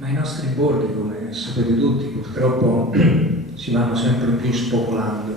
Ma i nostri borghi, come sapete tutti, purtroppo si vanno sempre più spopolando.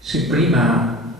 Se prima,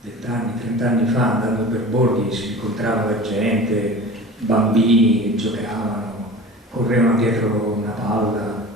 20 anni, 30 anni fa, andando per borghi si incontrava la gente, bambini che giocavano, correvano dietro una palla,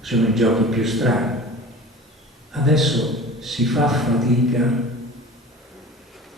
facevano i giochi più strani. Adesso si fa fatica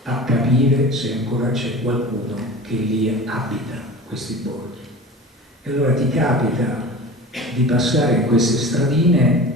a capire se ancora c'è qualcuno che lì abita questi borghi. E allora ti capita di passare in queste stradine,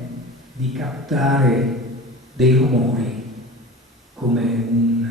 di captare dei rumori come un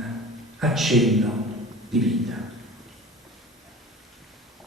accenno di vita.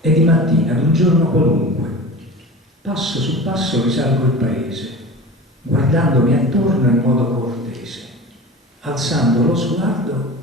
E di mattina, ad un giorno qualunque, passo su passo risalgo il paese, guardandomi attorno in modo cortese, alzando lo sguardo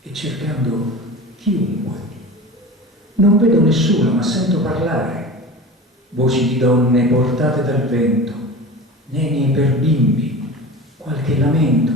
e cercando chiunque. Non vedo nessuno, ma sento parlare, voci di donne portate dal vento, neni per bimbi, qualche lamento,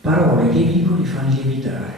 parole che i vicoli fanno lievitare,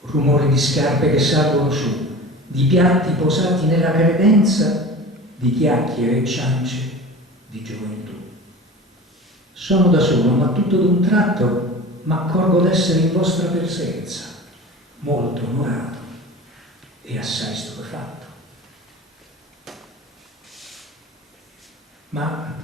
rumori di scarpe che salgono su, di piatti posati nella credenza, di chiacchiere e ciance di gioventù. Sono da solo, ma tutto d'un tratto m'accorgo d'essere in vostra presenza, molto onorato e assai stupefatto. Ma,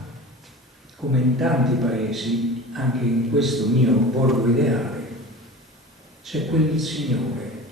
come in tanti paesi, anche in questo mio borgo ideale, c'è quel signore,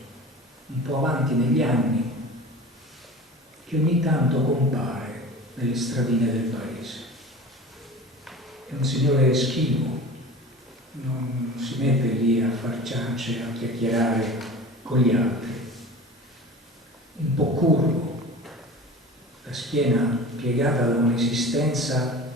un po' avanti negli anni, che ogni tanto compare nelle stradine del paese. È un signore schivo, non si mette lì a far ciance, a chiacchierare con gli altri. Un po' curvo, la schiena piegata da un'esistenza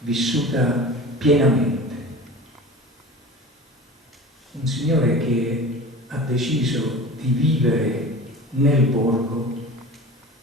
vissuta pienamente. Un signore che ha deciso di vivere nel borgo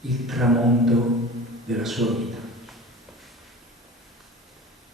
il tramonto della sua vita.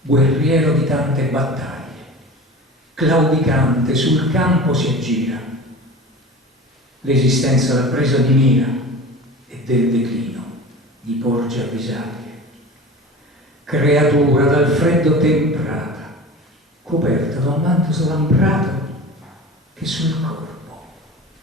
Guerriero di tante battaglie, claudicante, sul campo si aggira. L'esistenza l'ha presa di mira e del declino gli porge avvisaglie. Creatura dal freddo temprata, coperta da un manto slambrato che sul corpo,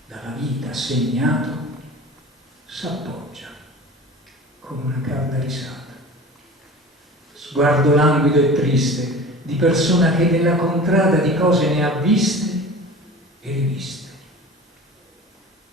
dalla vita segnato, s'appoggia come una calda risata. Sguardo languido e triste di persona che nella contrada di cose ne ha viste e riviste,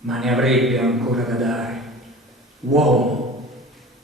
ma ne avrebbe ancora da dare, uomo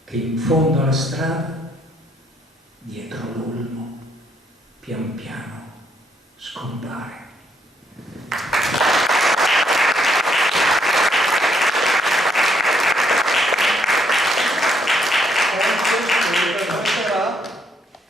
che in fondo alla strada, dietro l'olmo, pian piano scompare.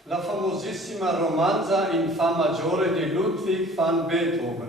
La famosissima romanza in Fa maggiore di Ludwig van Beethoven.